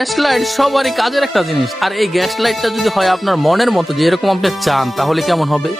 Gas light সবারই কাজের একটা জিনিস, আর এই গ্যাস লাইটটা যদি হয় আপনার মনের মতো, যে এরকম আপনি চান, তাহলে কেমন হবে?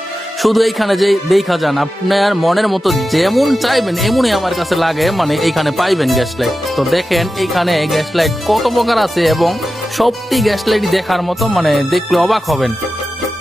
শুধু এইখানে যে দেখা যান, আপনার মনের মতো যেমন চাইবেন এমনই আমার কাছে লাগে, মানে এইখানে পাইবেন গ্যাস লাইট। তো দেখেন এইখানে গ্যাস লাইট কত প্রকার আছে, এবং সবটি গ্যাস লাইট দেখার মতো, মানে দেখলে অবাক হবেন।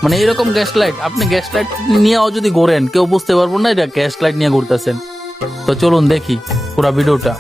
মানে এরকম গ্যাস লাইট আপনি গ্যাস লাইট নিয়েও যদি ঘোরেন, কেউ বুঝতে পারবেন না এটা গ্যাস লাইট নিয়ে ঘুরতেছেন। তো চলুন দেখি পুরো ভিডিওটা।